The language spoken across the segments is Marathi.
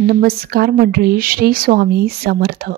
नमस्कार मंडळी, श्री स्वामी समर्थ.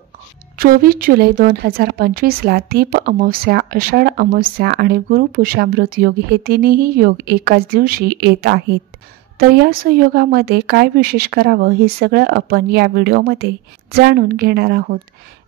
24 जुलै 2025ला दीप अमावस्या, आषाढ अमावस्या आणि गुरुपुष्यामृत योग हे तिन्ही योग एकाच दिवशी येत आहेत. तर या संयोगामध्ये काय विशेष करावं हे सगळं आपण या व्हिडिओमध्ये जाणून घेणार आहोत.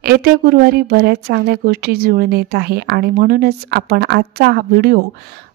येत्या गुरुवारी बऱ्याच चांगल्या गोष्टी जुळून येत आहे आणि म्हणूनच आपण आजचा हा व्हिडिओ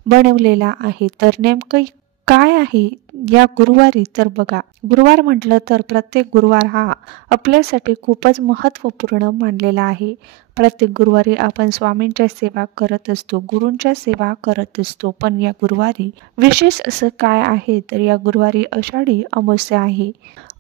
बनवलेला आहे. तर नेमकं काय आहे या गुरुवारी? तर बघा, गुरुवार म्हटलं तर प्रत्येक गुरुवार हा आपल्यासाठी खूपच महत्त्वपूर्ण मानलेला आहे. प्रत्येक गुरुवारी आपण स्वामींच्या सेवा करत असतो, गुरूंच्या सेवा करत असतो. पण या गुरुवारी विशेष असं काय आहे? तर या गुरुवारी आषाढी अमावस्या आहे.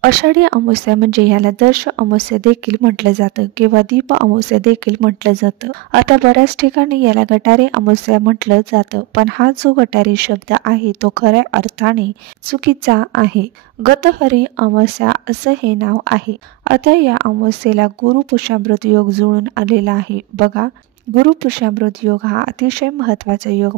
आषाढी अमावस्या म्हणजे याला दर्श अमावस्या देखील म्हटलं जातं किंवा दीप अमावस्या देखील म्हटलं जातं. आता बऱ्याच ठिकाणी याला गटारी अमावस्या म्हटलं जातं, पण हा जो गटारी शब्द आहे तो खऱ्या अर्थाने चुकीचा आहे. गतहरी अमावस्या असं हे नाव आहे. आता या अमावस्येला गुरुपुष्यामृत योग जुळून आलेला आहे. बघा, गुरुपुष्यामृत योग हा अतिशय महत्त्वाचा योग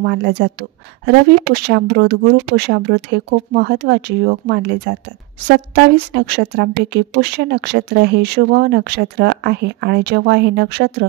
मानला जातो. रवी पुष्यामृत, गुरुपुष्यामृत हे खूप महत्त्वाचे योग मानले जातात. 27 नक्षत्रांपैकी पुष्य नक्षत्र हे शुभ नक्षत्र आहे आणि जेव्हा हे नक्षत्र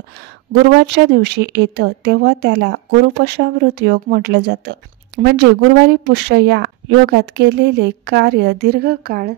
गुरुवारच्या दिवशी येतं तेव्हा त्याला गुरुपुष्यामृत योग म्हटलं जातं. म्हणजे गुरुवारी पुष्य या योगात केलेले कार्य दीर्घकाळ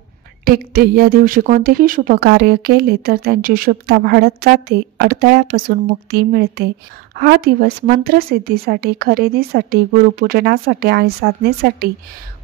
टिकते. या दिवशी कोणतेही शुभ कार्य केले तर त्यांची शुभता वाढत जाते, अडथळ्यापासून मुक्ती मिळते. हा दिवस मंत्रसिद्धीसाठी, खरेदीसाठी, गुरुपूजनासाठी आणि साधनेसाठी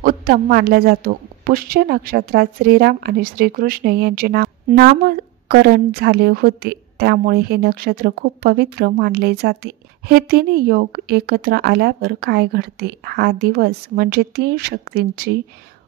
उत्तम मानला जातो. पुष्य नक्षत्रात श्रीराम आणि श्रीकृष्ण यांचे नामकरण झाले होते, त्यामुळे हे नक्षत्र खूप पवित्र मानले जाते. हे तिन्ही योग एकत्र आल्यावर काय घडते? हा दिवस म्हणजे 3 शक्तींची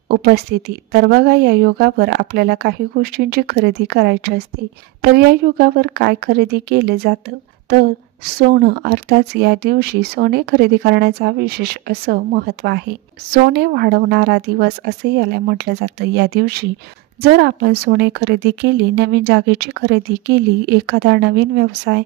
उपस्थिती. तर बघा, या योगावर आपल्याला काही गोष्टींची खरेदी करायची असते. तर या योगावर काय खरेदी केले जातं? तर सोनं, अर्थात या दिवशी सोने खरेदी करण्याचा विशेष असं महत्त्व आहे. सोने वाढवणारा दिवस असे याला म्हटलं जातं. या दिवशी जर आपण सोने खरेदी केली, नवीन जागेची खरेदी केली, एखादा नवीन व्यवसाय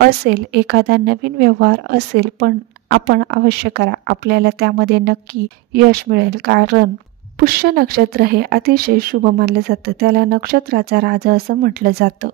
असेल, एखादा नवीन व्यवहार असेल, पण आपण अवश्य करा. आपल्याला त्यामध्ये नक्की यश मिळेल. कारण पुष्य नक्षत्र हे अतिशय शुभ मानलं जातं. त्याला नक्षत्राचा राजा असं म्हटलं जातं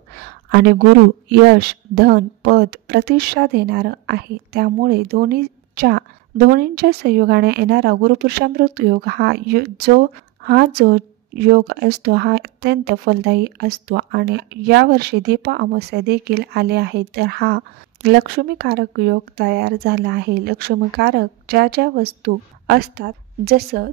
आणि गुरु यश, धन, पद, प्रतिष्ठा देणारं आहे. त्यामुळे दोन्हींच्या संयोगाने येणारा गुरुपुष्यामृत योग हा जो योग असतो हा अत्यंत फलदायी असतो. आणि यावर्षी दीप अमावस्या देखील आले आहे. तर हा लक्ष्मीकारक योग तयार झाला आहे. लक्ष्मीकारक ज्या ज्या वस्तू असतात, जसं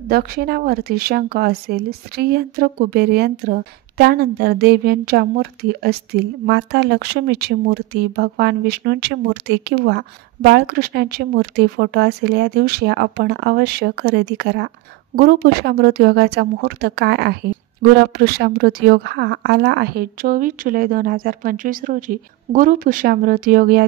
दक्षिणावर्ती शंख असेल, श्रीयंत्र, कुबेर यंत्र, त्यानंतर देव्यांच्या मूर्ती असतील, माता लक्ष्मीची मूर्ती, भगवान विष्णूंची मूर्ती किंवा बाळकृष्णांची मूर्ती, फोटो असेल, या दिवशी आपण अवश्य खरेदी करा. गुरुपुष्यामृत योगाचा मुहूर्त काय आहे? गुरुपुष्यामृत योग हा आला आहे 24 जुलै 2025 रोजी. गुरुपुष्यामृत योग या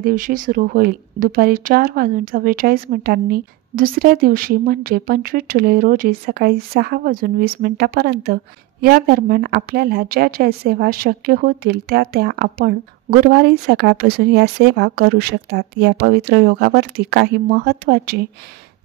दिवशी सुरू होईल दुपारी 4:44 दुसऱ्या दिवशी म्हणजे 25 जुलै रोजी सकाळी 6:20 या दरम्यान आपल्याला ज्या ज्या सेवा शक्य होतील त्या आपण गुरुवारी सकाळपासून या सेवा करू शकतात. या पवित्र योगावरती काही महत्त्वाचे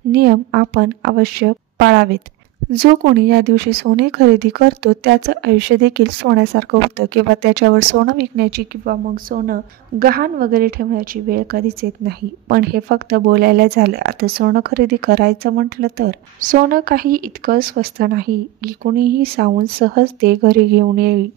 नियम आपण अवश्य पाळावेत. जो कोणी या दिवशी सोने खरेदी करतो त्याचं आयुष्य देखील सोन्यासारखं होतं किंवा त्याच्यावर सोनं विकण्याची किंवा मग सोनं गहाण वगैरे ठेवण्याची वेळ कधीच येत नाही. पण हे फक्त बोलायला झालं. आता सोनं खरेदी करायचं म्हटलं तर सोनं काही इतकं स्वस्त नाही की कुणीही सांगून सहज ते घरी घेऊन येईल.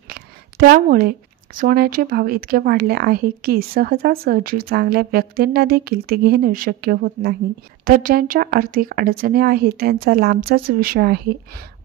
त्यामुळे सोन्याचे भाव इतके वाढले आहे की सहजासहजी चांगल्या व्यक्तींना देखील ते घेणं शक्य होत नाही. तर ज्यांच्या आर्थिक अडचणी आहेत त्यांचा लांबचाच विषय आहे.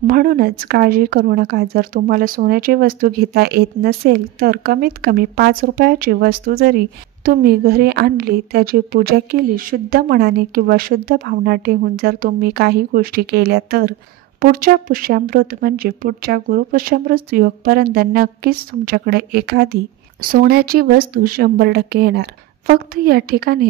म्हणूनच काळजी करू नका. जर तुम्हाला सोन्याची वस्तू घेता येत नसेल तर कमीत कमी 5 रुपयाची वस्तू जरी तुम्ही घरी आणली, त्याची पूजा केली, शुद्ध मनाने किंवा शुद्ध भावना ठेवून जर तुम्ही काही गोष्टी केल्या तर पुढच्या पुष्यामृत म्हणजे पुढच्या गुरुपुष्यामृत योगपर्यंत नक्कीच तुमच्याकडे एखादी सोन्याची वस्तू 100% येणार. फक्त या ठिकाणी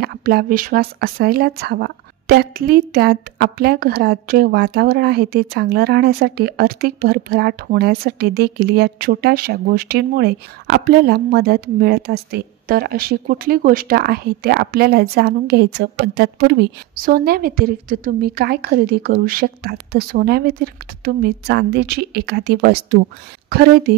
आपला विश्वास असायलाच हवा. त्यातली त्यात आपल्या घरात जे वातावरण आहे ते चांगलं राहण्यासाठी, आर्थिक भरभराट होण्यासाठी देखील या छोट्याशा गोष्टींमुळे आपल्याला मदत मिळत असते. तर अशी कुठली गोष्ट आहे ते आपल्याला जाणून घ्यायचं. पण तत्पूर्वी सोन्याव्यतिरिक्त तुम्ही काय खरेदी करू शकता, तर सोन्याव्यतिरिक्त तुम्ही चांदीची एखादी वस्तू खरेदी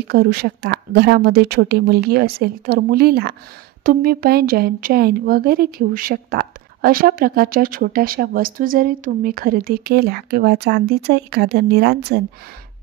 करू शकता. घरामध्ये छोटी मुलगी असेल तर मुलीला तुम्ही पैंजण, चैन वगैरे घेऊ शकतात. अशा प्रकारच्या छोट्याशा वस्तू जरी तुम्ही खरेदी केल्या किंवा चांदीचं एखादं निरांजन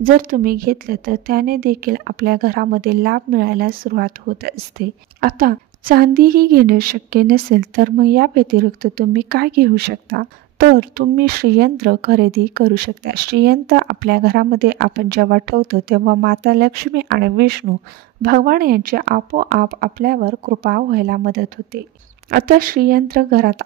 जर तुम्ही घेतलं तर त्याने देखील आपल्या घरामध्ये लाभ मिळायला सुरुवात होत असते. आता चांदीही घेणं शक्य नसेल तर मग या व्यतिरिक्त तुम्ही काय घेऊ शकता, तर तुम्ही श्रीयंत्र खरेदी करू शकता. श्रीयंत्र आपल्या घरामध्ये आपण जेव्हा ठेवतो तेव्हा माता लक्ष्मी आणि विष्णू भगवान यांची आपोआप आपल्यावर कृपा व्हायला मदत होते. आता श्रीयंत्र घरात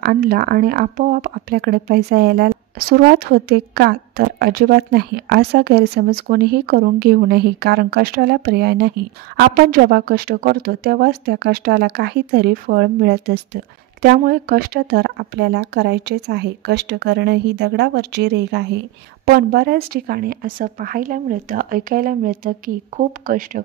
आणला आणि आपोआप आपल्याकडे पैसा यायला सुरुवात होते का, तर अजिबात नाही. असा गैरसमज कोणीही करून घेऊ नये, कारण कष्टाला पर्याय नाही. आपण जेव्हा कष्ट करतो तेव्हाच त्या कष्टाला काहीतरी फळ मिळत असतं. त्यामुळे कष्ट तर आपल्याला करायचेच आहे. कष्ट करणं ही दगडावरची रेघ आहे. पण बऱ्याच ठिकाणी असं पाहायला मिळतं, ऐकायला मिळतं की खूप कष्ट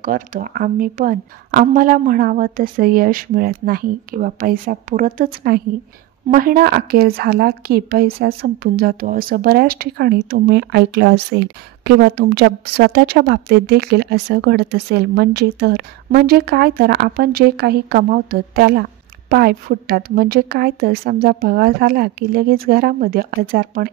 करतो आम्ही पण आम्हाला म्हणावं तसं यश मिळत नाही किंवा पैसा पुरतच नाही. महिना अखेर झाला की पैसा संपून जातो, असं बऱ्याच ठिकाणी तुम्ही ऐकलं असेल किंवा तुमच्या स्वतःच्या बाबतीत देखील असं घडत असेल. म्हणजे काय तर आपण जे काही कमावतो त्याला पाय फुटतात. म्हणजे काय तर समजा पगार झाला की लगेच घरामध्ये आजारपण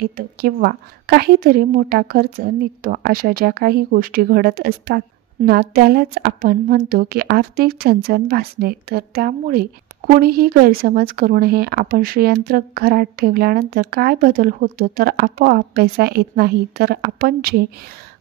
येतं किंवा काहीतरी मोठा खर्च निघतो. अशा ज्या काही गोष्टी घडत असतात ना, त्यालाच आपण म्हणतो की आर्थिक चणचण भासणे. तर त्यामुळे कोणीही गैरसमज करू नये. आपण श्रीयंत्र घरात ठेवल्यानंतर काय बदल होतो, तर आपोआप पैसा येत नाही, तर आपण जे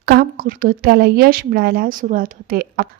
काम करतो त्याला यश मिळायला सुरुवात होते.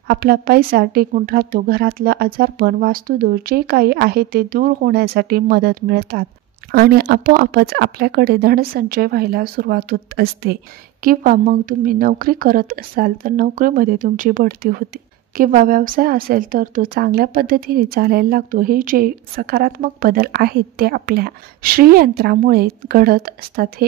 आपला पैसा टिकून राहतो. घरातलं आजारपण, वास्तुदोष जे काही आहे ते दूर होण्यासाठी मदत मिळतात आणि आपोआपच आपल्याकडे धनसंचय व्हायला सुरुवात होत असते. किंवा मग तुम्ही नोकरी करत असाल तर नोकरीमध्ये तुमची बढती होते किंवा व्यवसाय असेल तर तो चांगल्या पद्धतीने चालायला लागतो. हे जे सकारात्मक बदल आहेत ते आपल्या श्रीयंत्रामुळे घडत असतात, हे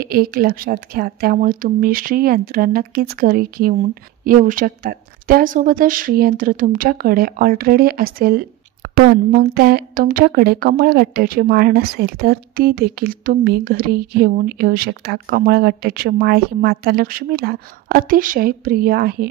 एक लक्षात घ्या. त्यामुळे तुम्ही श्रीयंत्र नक्कीच घरी घेऊन येऊ शकतात. त्यासोबतच श्रीयंत्र तुमच्याकडे ऑलरेडी असेल पण मग तुमच्याकडे कमळगट्ट्याची माळ नसेल तर ती देखील तुम्ही घरी घेऊन येऊ शकता. कमळगट्ट्याची माळ ही माता लक्ष्मीला अतिशय प्रिय आहे.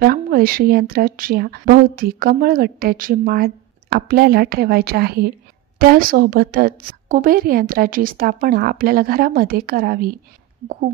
त्यामुळे श्रीयंत्राच्या भोवती कमळगट्ट्याची माळ आपल्याला ठेवायची आहे. त्यासोबतच कुबेर यंत्राची स्थापना आपल्याला घरामध्ये करावी.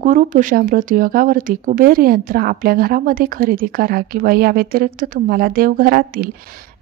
गुरुपुषामृत योगावरती कुबेर यंत्र आपल्या घरामध्ये खरेदी करा किंवा या व्यतिरिक्त तुम्हाला देवघरातील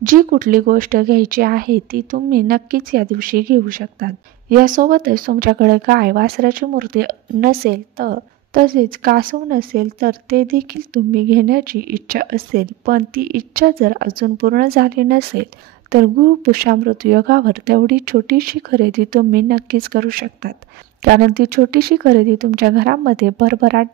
जी कुठली गोष्ट घ्यायची आहे ती तुम्ही नक्कीच या दिवशी घेऊ शकतात. यासोबतच तुमच्याकडे गाय वासराची मूर्ती नसेल तर तसेच कासव नसेल तर ते देखील तुम्ही घेण्याची इच्छा असेल, पण ती इच्छा जर अजून पूर्ण झाली नसेल तर गुरुपुषामृत योगावर तेवढी छोटीशी खरेदी तुम्ही नक्कीच करू शकतात, कारण ती छोटीशी खरेदी तुमच्या घरामध्ये भरभराट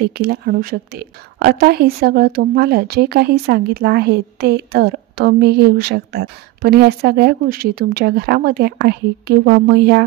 देखील आणू शकते. आता हे सगळं तुम्हाला जे काही सांगितलं आहे ते तर तुम्ही घेऊ शकतात, पण या सगळ्या गोष्टी तुमच्या घरामध्ये आहे किंवा मग ह्या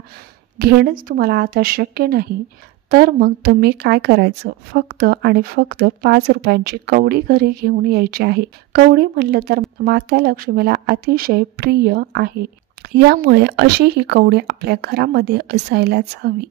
घेणंच तुम्हाला आता शक्य नाही, तर मग तुम्ही काय करायचं, फक्त आणि फक्त 5 रुपयांची कवडी घरी घेऊन यायची आहे. कवडी म्हणलं तर माता लक्ष्मीला अतिशय प्रिय आहे. यामुळे अशी ही कवडी आपल्या घरामध्ये असायलाच हवी.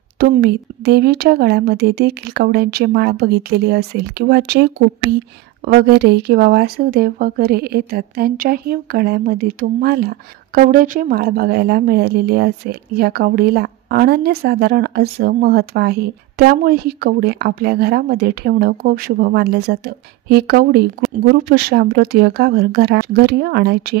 तुम्ही देवीच्या गळ्यामध्ये देखील कवड्यांची माळ बघितलेली असेल किंवा जे गोपी वगैरे किंवा वासुदेव वगैरे येतात त्यांच्याही गळ्यामध्ये तुम्हाला कवड्याची माळ बघायला मिळालेली असेल. या कवडीला अनन्यसाधारण असं महत्त्व आहे. त्यामुळे ही कवडी आपल्या घरामध्ये ठेवणं खूप शुभ मानलं जातं. ही कवडी गुरुपुषामृत योगावर घरी आणायची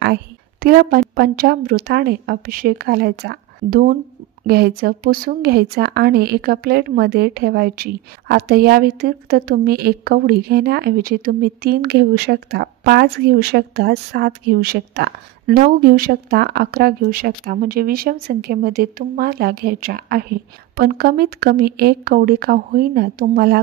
आहे. तिला पंचामृताने अभिषेक घालायचा, धुवून घ्यायचं, पुसून घ्यायचा आणि एका प्लेटमध्ये ठेवायची. आता या व्यतिरिक्त तुम्ही एक कवडी घेण्याऐवजी तुम्ही 3 घेऊ शकता, 5 घेऊ शकता, 7 घेऊ शकता, 9 घेऊ शकता, 11 घेऊ शकता. म्हणजे विषम संख्येमध्ये तुम्हाला घ्यायच्या आहे, पण कमीत कमी एक कवडी का होईना तुम्हाला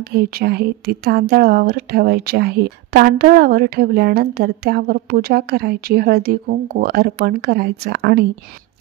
घ्यायची आहे. ती तांदळावर ठेवायची आहे. तांदळावर ठेवल्यानंतर त्यावर पूजा करायची, हळदी कुंकू अर्पण करायचं आणि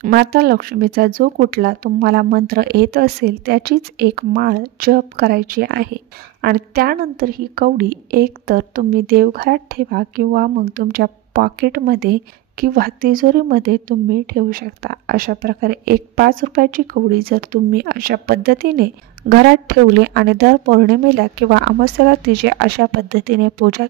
माता लक्ष्मीचा जो कुठला तुम्हाला मंत्र येत असेल त्याचीच एक माळ जप करायची आहे. आणि त्यानंतर ही कवडी एक तर तुम्ही देवघरात ठेवा किंवा मग तुमच्या पॉकेटमध्ये किंवा तिजोरीमध्ये तुम्ही ठेवू शकता। अशा प्रकारे एक 5 रुपयाची कवडी जर तुम्ही अशा पद्धतीने घरात ठेवली आणि दर पौर्णिमेला किंवा अमावस्येला तिची अशा पद्धतीने पूजा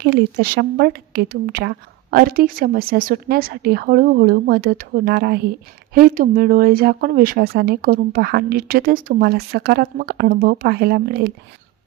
केली तर 100% तुमच्या आर्थिक समस्या सुटण्यासाठी हळूहळू मदत होणार आहे। हे तुम्ही डोळे झाकून विश्वासाने करून पहा, निश्चितच तुम्हाला सकारात्मक अनुभव पाहायला मिळेल।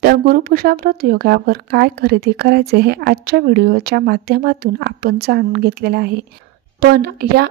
तर गुरुपुषामृत योगावर काय खरेदी करायचे हे आजच्या व्हिडिओच्या माध्यमातून आपण जाणून घेतलेले आहे। पण या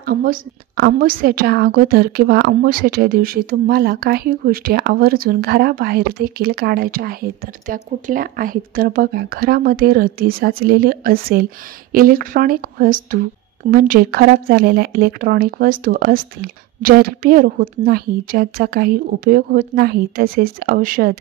अमावस्येच्या अगोदर किंवा अमावस्येच्या दिवशी तुम्हाला काही गोष्टी आवर्जून घराबाहेर देखील काढायच्या आहेत। तर त्या कुठल्या आहेत तर बघा, घरामध्ये रती साचलेली असेल, इलेक्ट्रॉनिक वस्तू म्हणजे खराब झालेल्या इलेक्ट्रॉनिक वस्तू असतील, ज्या रिपेअर होत नाही, ज्याचा काही उपयोग होत नाही, तसेच औषध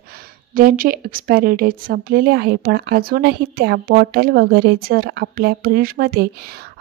ज्यांची एक्सपायरी डेट संपलेली आहे पण अजूनही त्या बॉटल वगैरे जर आपल्या फ्रीजमध्ये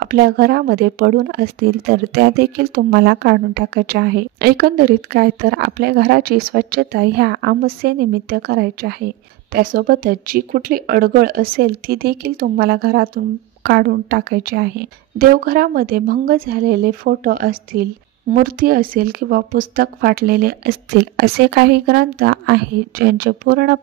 आपल्या घरामध्ये पडून असतील तर त्या देखील तुम्हाला काढून टाकायच्या आहे। एकंदरीत काय तर आपल्या घराची स्वच्छता ह्या अमावस्येनिमित्त करायची आहे। त्यासोबतच जी कुठली अडगळ असेल ती देखील तुम्हाला घरातून काढून टाकायची आहे। देवघरामध्ये भंग झालेले फोटो असतील, मूर्ती असेल किंवा पुस्तक फाटलेले असतील, असे काही ग्रंथ आहेत ज्यांचे पूर्ण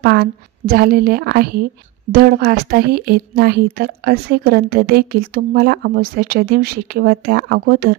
पान झालेले आहे, धड वाचताही येत नाही, तर असे ग्रंथ देखील तुम्हाला अमावस्येच्या दिवशी किंवा त्या अगोदर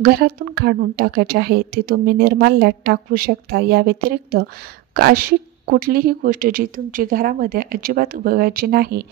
घरातून काढून टाकायचे आहे। ते तुम्ही निर्माल्यात टाकू शकता। या व्यतिरिक्त अशी कुठलीही गोष्ट जी तुमची घरामध्ये अजिबात उपयोगाची नाही,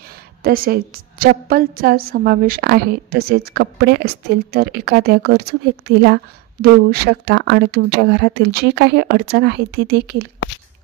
तसेच चप्पलचा समावेश आहे, तसेच कपडे असतील तर एखाद्या गरजू व्यक्तीला देऊ शकता आणि तुमच्या घरातील जी काही अडचण आहे ती देखील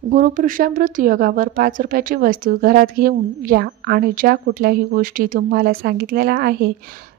गुरुपुषामृत योगावर 5 रुपयाची वस्तू घरात घेऊन या आणि ज्या कुठल्याही गोष्टी तुम्हाला सांगितलेल्या आहे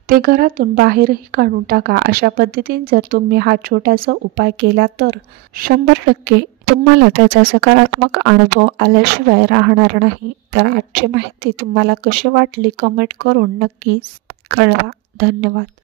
ते घरातून बाहेरही काढून टाका। अशा पद्धतीने जर तुम्ही हा छोटासा उपाय केला तर 100% तुम्हाला त्याचा सकारात्मक अनुभव आल्याशिवाय राहणार नाही। तर आजची माहिती तुम्हाला कशी वाटली कमेंट करून नक्कीच कळवा। धन्यवाद।